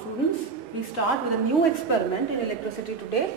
students, we start with a new experiment in electricity today.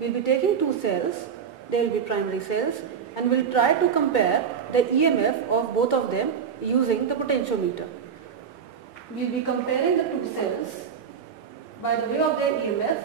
We will be taking two cells, they will be primary cells, and we will try to compare the EMF of both of them using the potentiometer. We will be comparing the two cells by the way of their EMF.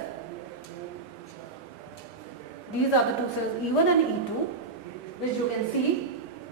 These are the two cells E1 and E2, which you can see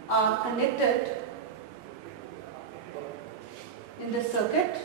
are connected in this circuit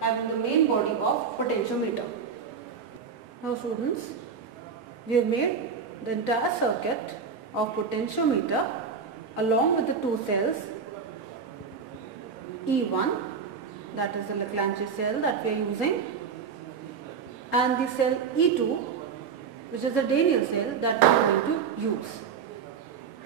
having the main body of potentiometer. Now students, we have made the entire circuit of potentiometer along with the two cells E1, that is the Lagrange cell that we are using, and the cell E2, which is the Daniell cell that we are going to use.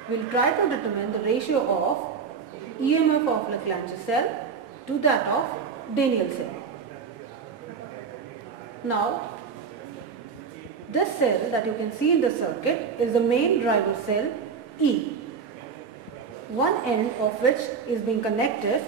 We will try to determine the ratio of EMF of Lagrange cell to that of Daniell cell. Now, this cell that you can see in the circuit is the main driver cell E, one end of which is being connected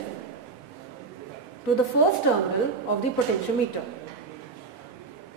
to the first terminal of the potentiometer.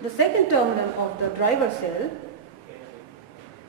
The second terminal of the driver cell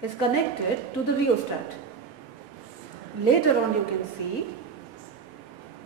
is connected to the rheostat. Later on you can see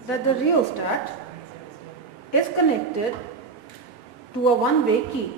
that the rheostat is connected to a one-way key.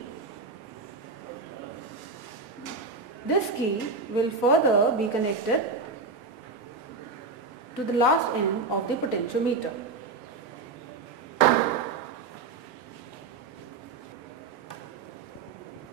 This key will further be connected to the last end of the potentiometer.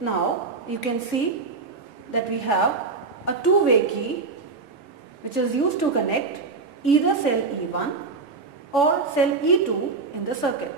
Now you can see that we have a two-way key which is used to connect either cell E1 or cell E2 in the circuit.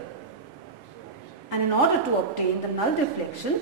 And in order to obtain the null deflection,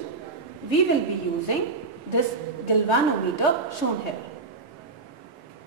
we will be using this galvanometer shown here.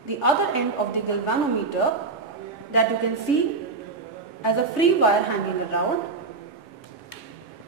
The other end of the galvanometer that you can see as a free wire hanging around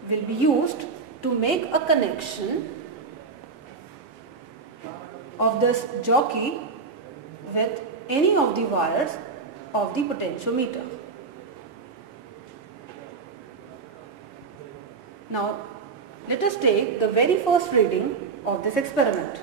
will be used to make a connection of this jockey with any of the wires of the potentiometer. Now, let us take the very first reading of this experiment.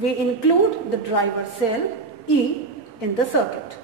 We include the driver cell E in the circuit.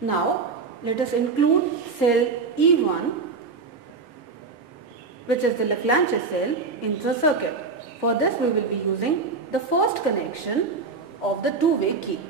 Now, let us include cell E1, which is the Lagrange cell, in the circuit. For this, we will be using the first connection of the two-way key.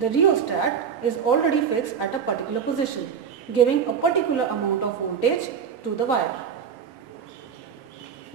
The rheostat is already fixed at a particular position, giving a particular amount of voltage to the wire.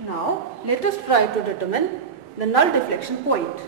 Now, let us try to determine the null deflection point.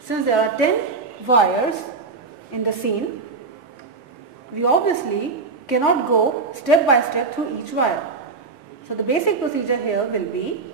Since there are 10 wires in the scene, we obviously cannot go step by step through each wire. So the basic procedure here will be,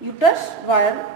you touch wire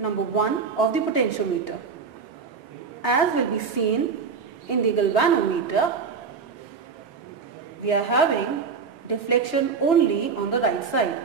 number 1 of the potentiometer. As will be seen in the galvanometer, we are having deflection only on the right side.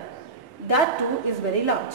That too is very large.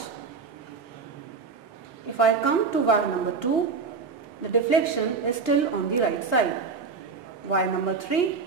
If I come to wire number 2, the deflection is still on the right side. Wire number 3,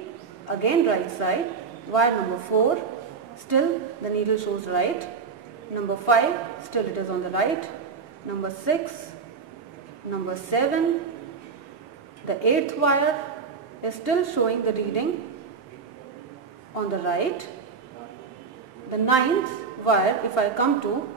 again right side. Wire number 4, still the needle shows right. Number 5, still it is on the right. Number 6, number 7, the 8th wire is still showing the reading on the right. The 9th wire, if I come to,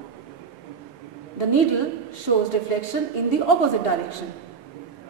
the needle shows deflection in the opposite direction.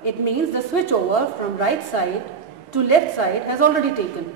It means the switch over from right side to left side has already taken.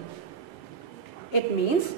It means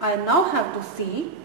I now have to see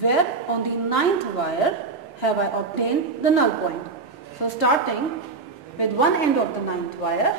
where on the 9th wire have I obtained the null point. So starting with one end of the 9th wire,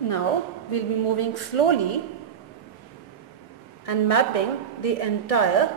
now we will be moving slowly and mapping the entire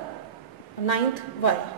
9th wire.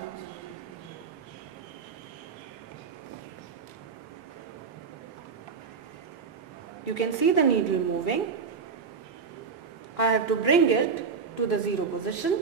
you can see the needle moving. I have to bring it to the 0 position.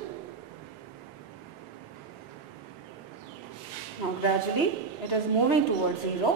Now gradually it is moving towards 0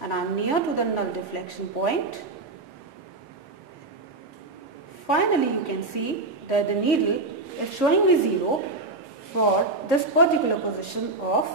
and I am near to the null deflection point. Finally you can see that the needle is showing me 0 for this particular position of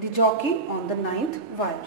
the jockey on the 9th wire.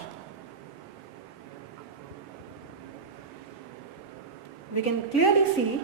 We can clearly see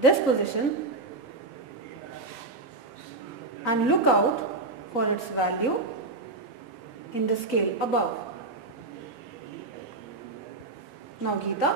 this position and look out for its value in the scale above. Now Geeta,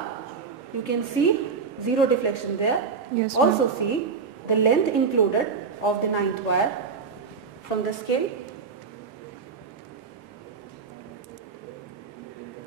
you can see 0 deflection there. Yes, also see the length included of the 9th wire from the scale.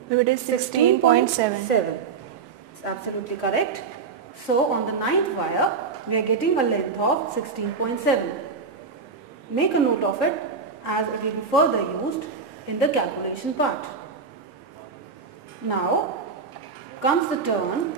It is 16.7. It's absolutely correct. So on the 9th wire we are getting a length of 16.7. Make a note of it as it will be further used in the calculation part. Now comes the turn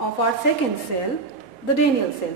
of our second cell, the Daniell cell.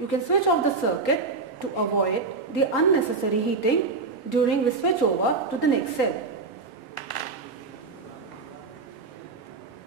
You can switch off the circuit to avoid the unnecessary heating during we switch over to the next cell.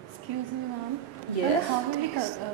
Excuse me, ma'am. Yes. How will we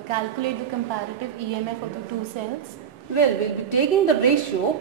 calculate the comparative EMF of the two cells? Well, we'll be taking the ratio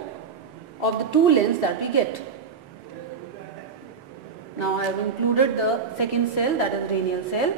of the two lengths that we get. Now I have included the second cell, that is Daniell cell,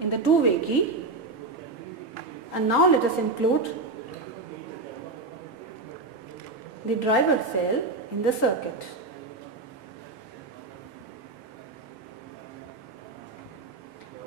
in the two-way key. And now let us include the driver cell in the circuit.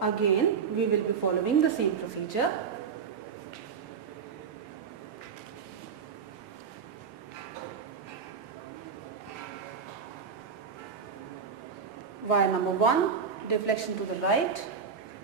Again, we will be following the same procedure. Wire number 1, deflection to the right,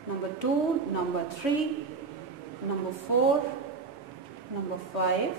number 2, number 3, number 4, number 5,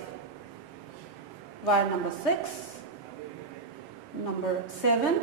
wire number 6, number 7.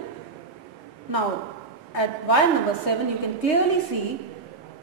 Now at wire number 7 you can clearly see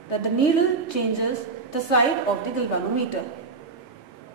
that the needle changes the side of the galvanometer.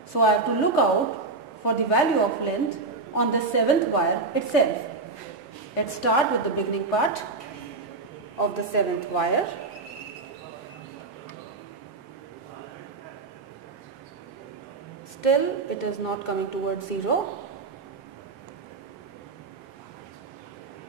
So I have to look out for the value of length on the 7th wire itself. Let's start with the beginning part of the 7th wire. Still it is not coming towards 0.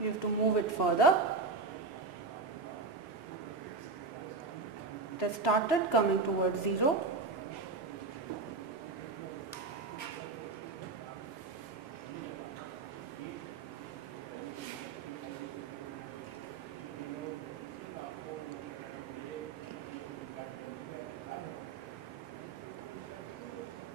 You have to move it further. It has started coming towards 0.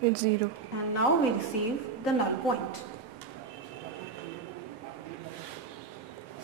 It's 0. And now we receive the null point.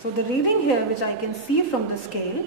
So the reading here which I can see from the scale,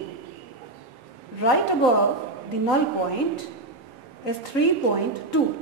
right above the null point is 3.2.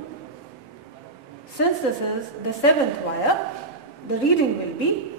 Since this is the 7th wire, the reading will be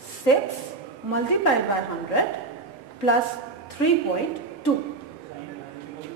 6 multiplied by 100 plus 3.2.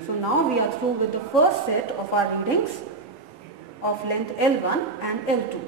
So now we are through with the first set of our readings of length L1 and L2.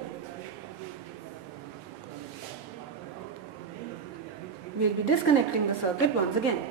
We will be disconnecting the circuit once again.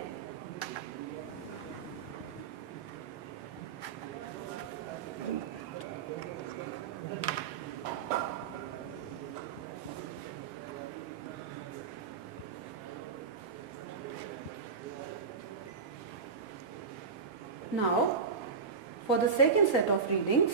Now, for the second set of readings,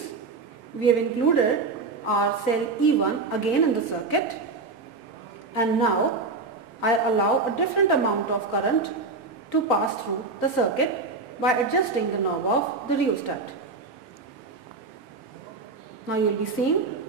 we have included our cell E1 again in the circuit, and now I allow a different amount of current to pass through the circuit by adjusting the knob of the rheostat. Now you will be seeing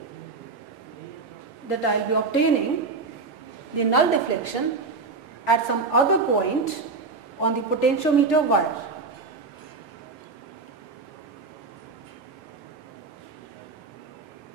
that I will be obtaining the null deflection at some other point on the potentiometer wire.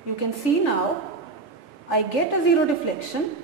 You can see now I get a 0 deflection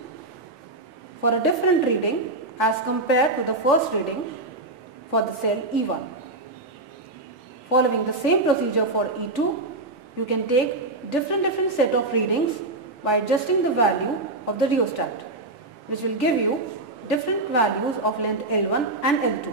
for a different reading as compared to the first reading for the cell E1. Following the same procedure for E2, you can take different set of readings by adjusting the value of the rheostat, which will give you different values of length L1 and L2.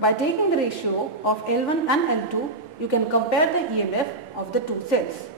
By taking the ratio of L1 and L2, you can compare the EMF of the two cells,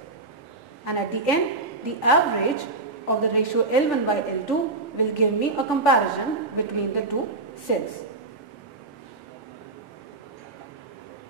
and at the end the average of the ratio L1 by L2 will give me a comparison between the two cells.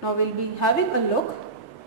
Now we will be having a look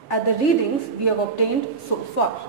at the readings we have obtained so far.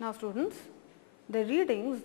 Now students, the readings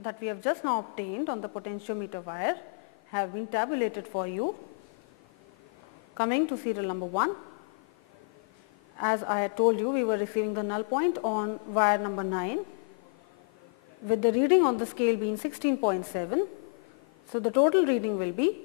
that we have just now obtained on the potentiometer wire have been tabulated for you. Coming to serial number 1, as I had told you, we were receiving the null point on wire number 9 with the reading on the scale being 16.7. So the total reading will be,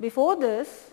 before this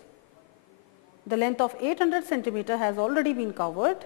the length of 800 centimeter has already been covered,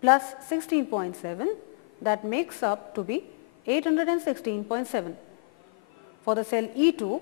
plus 16.7, that makes up to be 816.7. For the cell E2,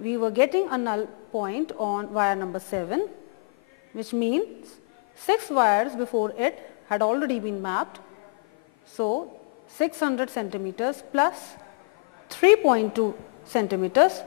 we were getting a null point on wire number 7, which means 6 wires before it had already been mapped. So 600 centimeters plus 3.2 centimeters,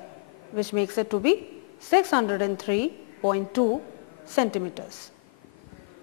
which makes it to be 603.2 centimeters.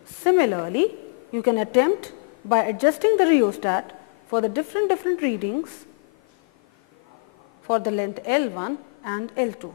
Similarly, you can attempt by adjusting the rheostat for the different readings for the length L1 and L2.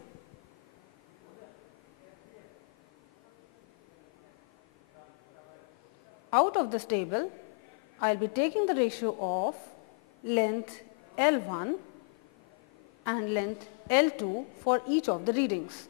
Out of this table, I will be taking the ratio of length L1 and length L2 for each of the readings.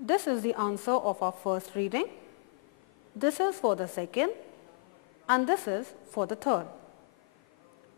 This is the answer of our first reading, this is for the second, and this is for the third.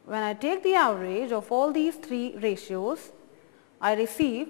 When I take the average of all these three ratios, I receive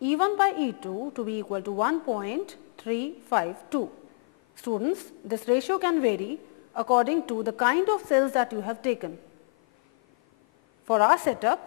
E1 by E2 to be equal to 1.352. Students, this ratio can vary according to the kind of cells that you have taken. For our setup,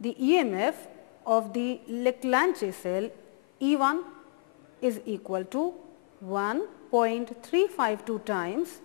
the EMF of the Leclanche cell E1 is equal to 1.352 times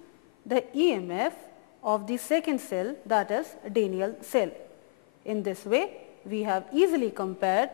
the EMF of the second cell, that is Daniell cell. In this way, we have easily compared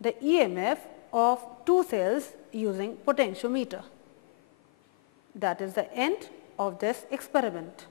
the EMF of two cells using potentiometer. That is the end of this experiment.